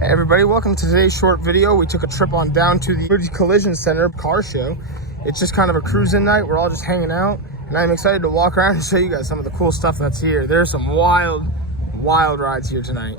Hey everybody, welcome to today's short video. We took a trip on down to the Moody Collision Center car show. It's just kind of a cruising night. We're all just hanging out, and I'm excited to walk around and show you guys some of the cool stuff that's here. There's some wild rides here tonight.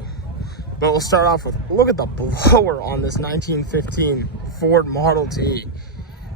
But we'll start off with, look at the blower on this 1915 Ford Model T.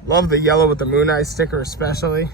Love the yellow with the Moon Eye sticker especially.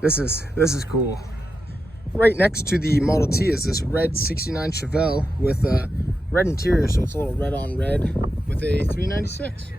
This is cool. Right next to the Model T is this red 69 Chevelle with a red interior, so it's a little red on red with a 396.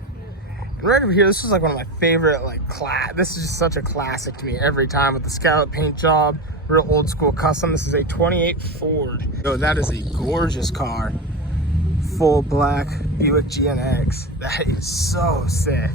And right over here, this is like one of my favorite, this is just such a classic to me every time with the scallop paint job, real old school custom. This is a 28 Ford. Oh, that is a gorgeous car. Full black Buick GNX. That is so sick.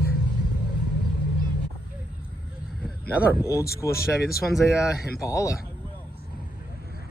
Another old school Chevy. This one's a Impala.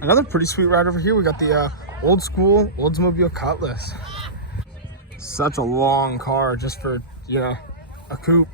Another pretty sweet ride over here. We got the old school Oldsmobile Cutlass. Such a long car just for, a coupe.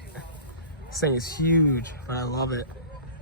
This thing is huge, but I love it.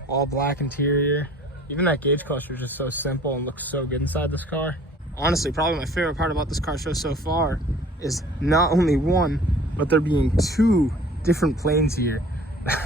All black interior. Even that gauge cluster is just so simple and looks so good inside this car. Honestly, probably my favorite part about this car show so far is not only one, but there being two different planes here.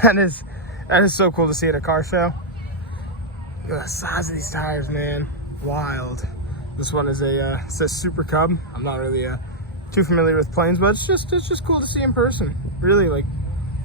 That is so cool to see at a car show. Look at the size of these tires, man. Wild. This one is it says Super Cub. I'm not really too familiar with planes, but it's just cool to see in person. Really, like,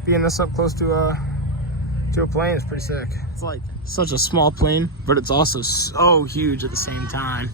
being this up close to a plane is pretty sick. It's like such a small plane, but it's also so huge at the same time.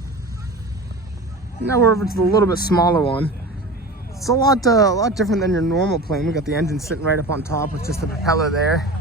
Now we're over to the little bit smaller one. It's a lot different than your normal plane. We got the engine sitting right up on top with just the propeller there.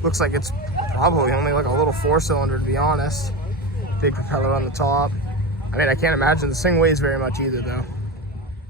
Looks like it's probably only like a little 4-cylinder, to be honest. Big propeller on the top. I mean, I can't imagine this thing weighs very much either, though.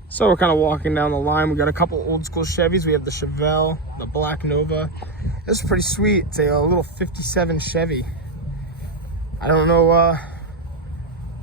So we're kind of walking down the line. We got a couple old school Chevys. We have the Chevelle, the Black Nova. This is pretty sweet. It's a little 57 Chevy. I don't know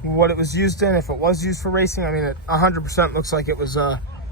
what it was used in, if it was used for racing. I mean, it 100% looks like it was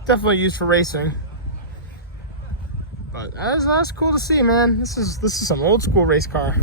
definitely used for racing. But that's cool to see, man. This is some old school race car.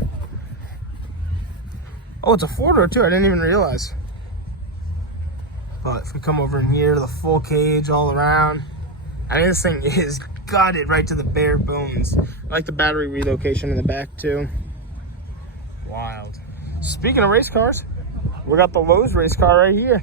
Oh, it's a 4-door too. I didn't even realize. But if we come over in here, the full cage all around. I mean, this thing is gutted right to the bare bones. I like the battery relocation in the back too. Wild. Speaking of race cars, we got the Lowe's race car right here.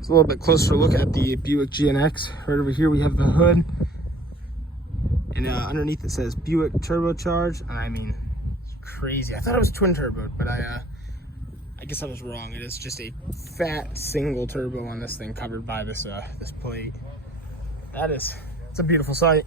It's a little bit closer look at the Buick GNX. Right over here we have the hood. And underneath it says Buick turbocharged. And I mean, it's crazy. I thought it was twin turbo, but I guess I was wrong. It is just a fat single turbo on this thing covered by this this plate. It's a beautiful sight.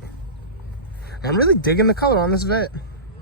And I'm really digging the color on this Vet.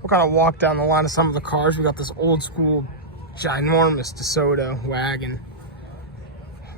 We'll kind of walk down the line of some of the cars. We got this old school ginormous DeSoto wagon.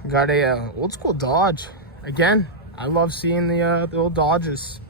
We got a old school Dodge. Again, I love seeing the old Dodges.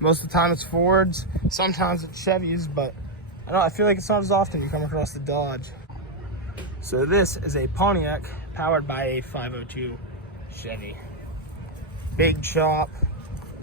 Most of the time it's Fords, sometimes it's Chevys, but I feel like it's not as often you come across the Dodge. So this is a Pontiac powered by a 502 Chevy. Big chop,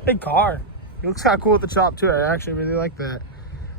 big car. It looks kind of cool with the chop too. I actually really like that.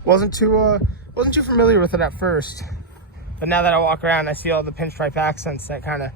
Wasn't too familiar with it at first, but now that I walk around, I see all the pinstripe accents that kind of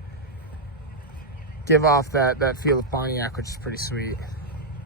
give off that feel of Pontiac, which is pretty sweet.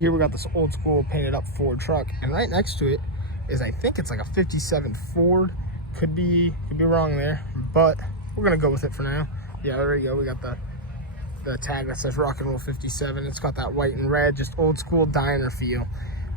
Here we got this old school painted up Ford truck, and right next to it is, I think it's like a 57 Ford. Could be wrong there, but we're gonna go with it for now. Yeah, there we go. We got the tag that says Rock and Roll 57. It's got that white and red, just old school diner feel.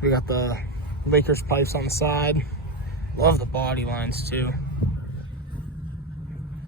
We got the Lakers pipes on the side. Love the body lines too.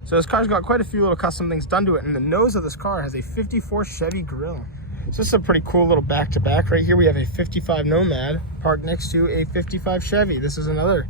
So this car's got quite a few little custom things done to it, and the nose of this car has a 54 Chevy grill. So this is a pretty cool little back-to-back. Right here we have a 55 Nomad parked next to a 55 Chevy. This is another,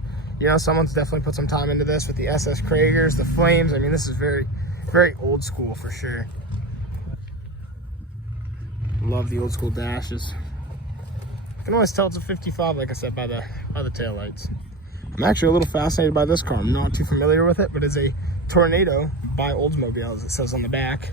someone's definitely put some time into this with the SS Kragers, the flames. I mean, this is very, very old school for sure. Love the old school dashes. You can always tell it's a 55, like I said, by the taillights. I'm actually a little fascinated by this car. I'm not too familiar with it, but it's a Tornado by Oldsmobile, as it says on the back.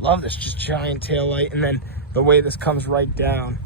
Love this just giant taillight, and then the way this comes right down.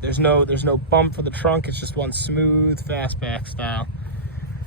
There's no bump for the trunk. It's just one smooth fastback style.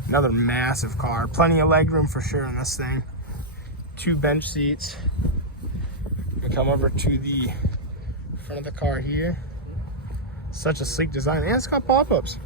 Another massive car. Plenty of leg room for sure in this thing. 2 bench seats. come over to the front of the car here. Such a sleek design, and it's got pop-ups.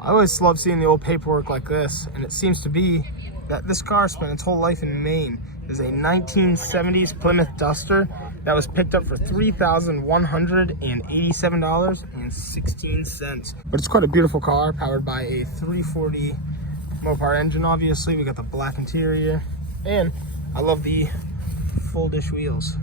I always love seeing the old paperwork like this, and it seems to be that this car spent its whole life in Maine. It is a 1970s Plymouth Duster that was picked up for $3,187.16. But it's quite a beautiful car, powered by a 340 Mopar engine, obviously. We got the black interior, and I love the full dish wheels.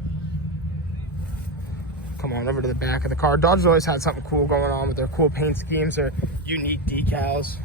Come on over to the back of the car. Dodge's always had something cool going on with their cool paint schemes, their unique decals.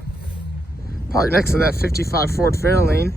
Parked next to that 55 Ford Fairlane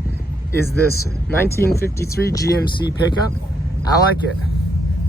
is this 1953 GMC pickup. I like it.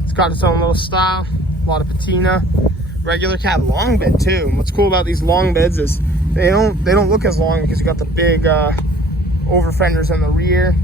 It's got its own little style, a lot of patina. Regular cab long bed too. And what's cool about these long beds is they don't look as long because you got the big over fenders in the rear.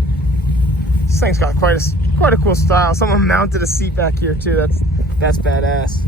This thing's got quite a cool style. Someone mounted a seat back here too. That's badass.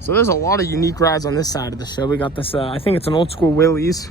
So there's a lot of unique rides on this side of the show. We got this, I think it's an old school Willys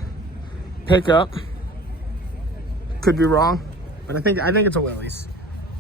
pickup. Could be wrong, but I think it's a Willys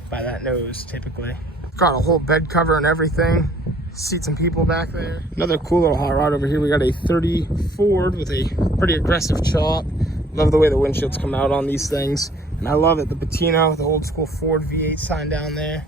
by that nose typically. Got a whole bed cover and everything. Seats and people back there. Another cool little hot rod over here. We got a 30 Ford with a pretty aggressive chop. Love the way the windshields come out on these things. And I love it, the patina with the old school Ford V8 sign down there.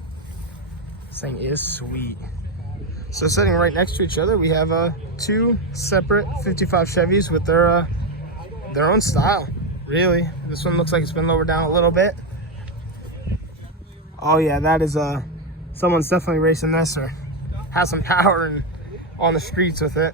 This thing is sweet. So sitting right next to each other, we have two separate 55 Chevys with their own style, really. This one looks like it's been lowered down a little bit. Oh yeah, that is someone's definitely racing this or has some power and on the streets with it.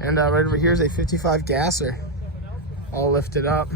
And right over here is a 55 Gasser, all lifted up.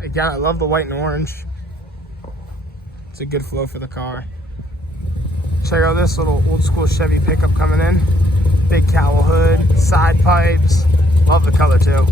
Again, I love the white and orange. It's a good flow for the car. Check out this little old school Chevy pickup coming in. Big cowl hood, side pipes. Love the color too.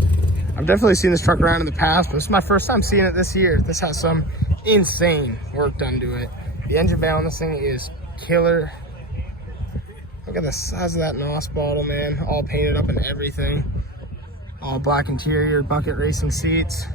I've definitely seen this truck around in the past, but it's my first time seeing it this year. This has some insane work done to it. The engine bay on this thing is killer. Look at the size of that NOS bottle, man. All painted up and everything. All black interior, bucket racing seats.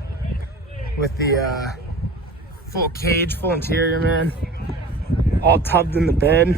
With the full cage, full interior, man. All tubbed in the bed.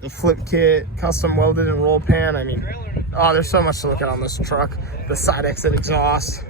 The flip kit, custom welded and roll pan. I mean, oh, there's so much to look at on this truck. The side exit exhaust.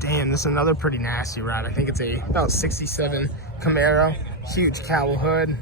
Damn, this is another pretty nasty ride. I think it's a about 67 Camaro. Huge cowl hood.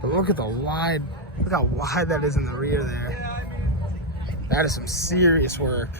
But look at the wide, look how wide that is in the rear there. That is some serious work.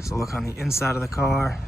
So look on the inside of the car.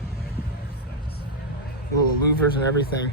Little louvers and everything.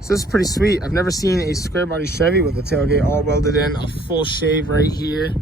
So this is pretty sweet. I've never seen a square body Chevy with a tailgate all welded in, a full shave right here.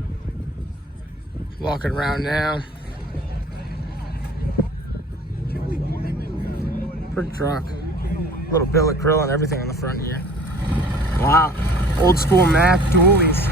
Walking around now. Pretty truck. Little billet grill and everything on the front here. Wow. Old school Mac dualies.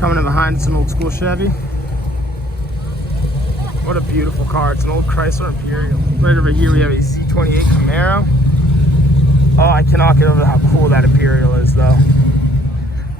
Coming in behind, it's an old school Chevy. What a beautiful car. It's an old Chrysler Imperial. Right over here we have a C28 Camaro. Oh, I cannot get over how cool that Imperial is though.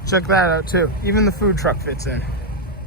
Check that out too. Even the food truck fits in.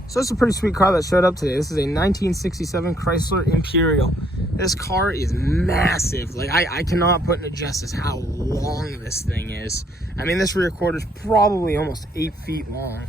So it's a pretty sweet car that showed up today. This is a 1967 Chrysler Imperial. This car is massive. Like I cannot put into justice how long this thing is. I mean, this rear quarter is probably almost 8 feet long.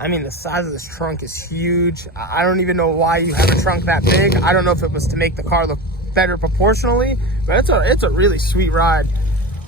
I mean, the size of this trunk is huge. I don't even know why you have a trunk that big. I don't know if it was to make the car look better proportionally, but it's a really sweet ride.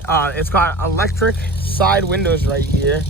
It's got electric side windows right here,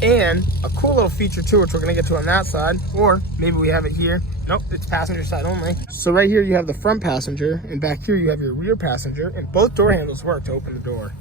and a cool little feature too, which we're gonna get to on that side, or maybe we have it here. Nope, it's passenger side only. So right here you have the front passenger, and back here you have your rear passenger, and both door handles work to open the door.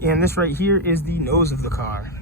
And this right here is the nose of the car.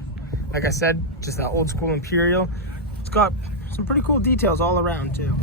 Like I said, just that old school Imperial. It's got some pretty cool details all around too.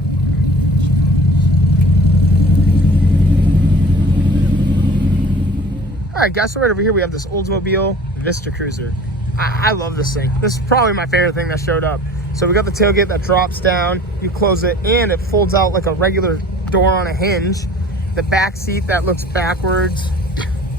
All right, guys, so right over here we have this Oldsmobile Vista Cruiser. I love this thing. This is probably my favorite thing that showed up. So we got the tailgate that drops down, you close it, and it folds out like a regular door on a hinge. The back seat that looks backwards,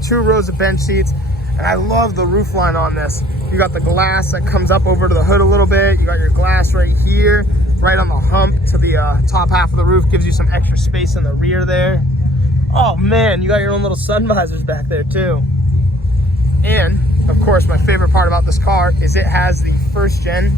2 rows of bench seats. And I love the roof line on this. You got the glass that comes up over to the hood a little bit. You got your glass right here. right on the hump to the top half of the roof. Gives you some extra space in the rear there. Oh man, you got your own little sun visors back there too. And of course, my favorite part about this car is it has the first gen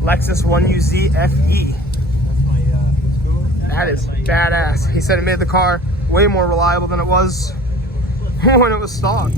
Lexus 1UZ FE. That is badass. He said it made the car way more reliable than it was when it was stock.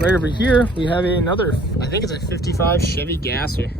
Right over here, we have another, I think it's a 55 Chevy Gasser.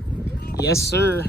Yes, sir.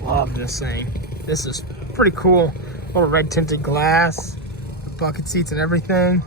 Love this thing. This is pretty cool. Little red tinted glass, the bucket seats and everything.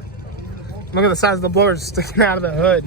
Look at the size of the blower sticking out of the hood.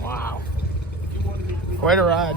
Wow. Quite a ride.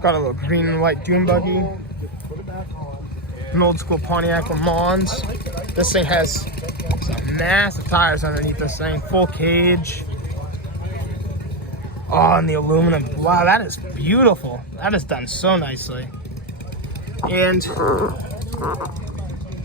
Got a little green and white dune buggy. An old school Pontiac Le Mans. This thing has some massive tires underneath this thing. Full cage. Oh, and the aluminum. Wow, that is beautiful. That is done so nicely. And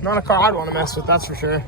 not a car I'd want to mess with, that's for sure.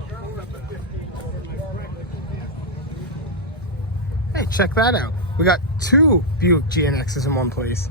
Hey, check that out. We got two Buick GNXs in one place.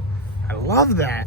I love that.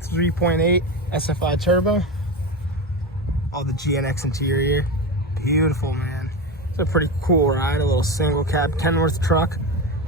3.8 SFI turbo. All the GNX interior. Beautiful, man. It's a pretty cool ride. A little single cab Kenworth truck.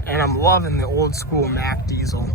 And I'm loving the old school Mack diesel.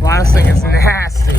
Wow, this thing is nasty.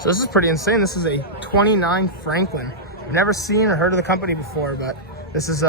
So this is pretty insane. This is a 29 Franklin. I've never seen or heard of the company before, but this is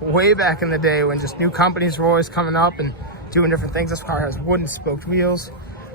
way back in the day when just new companies were always coming up and doing different things. This car has wooden spoked wheels.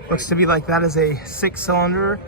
Looks to be like that is a 6-cylinder.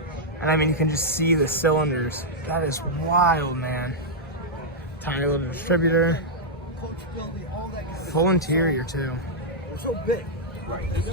And I mean, you can just see the cylinders. That is wild, man. Tiny little distributor. Full interior too.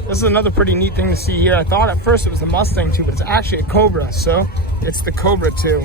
This is another pretty neat thing to see here. I thought at first it was the Mustang 2, but it's actually a Cobra. So it's the Cobra 2.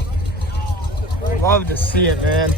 Love to see it, man.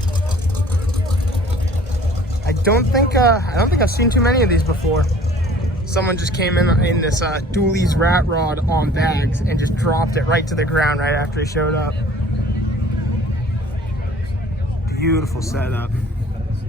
I don't think I've seen too many of these before. Someone just came in this Dooley's rat rod on bags and just dropped it right to the ground right after he showed up. Beautiful setup.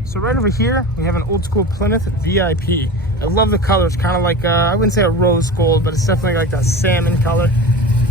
So right over here, we have an old school Plymouth VIP. I love the color. It's kind of like, I wouldn't say a rose gold, but it's definitely like a salmon color.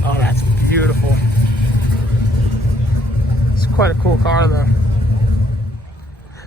Oh, that's beautiful. It's quite a cool car though.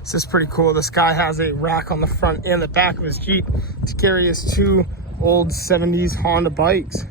This is pretty cool. This guy has a rack on the front and the back of his Jeep to carry his two old 70s Honda bikes.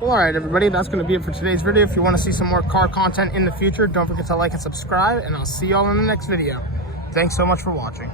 Well, all right, everybody, that's going to be it for today's video. If you want to see some more car content in the future, don't forget to like and subscribe, and I'll see y'all in the next video. Thanks so much for watching.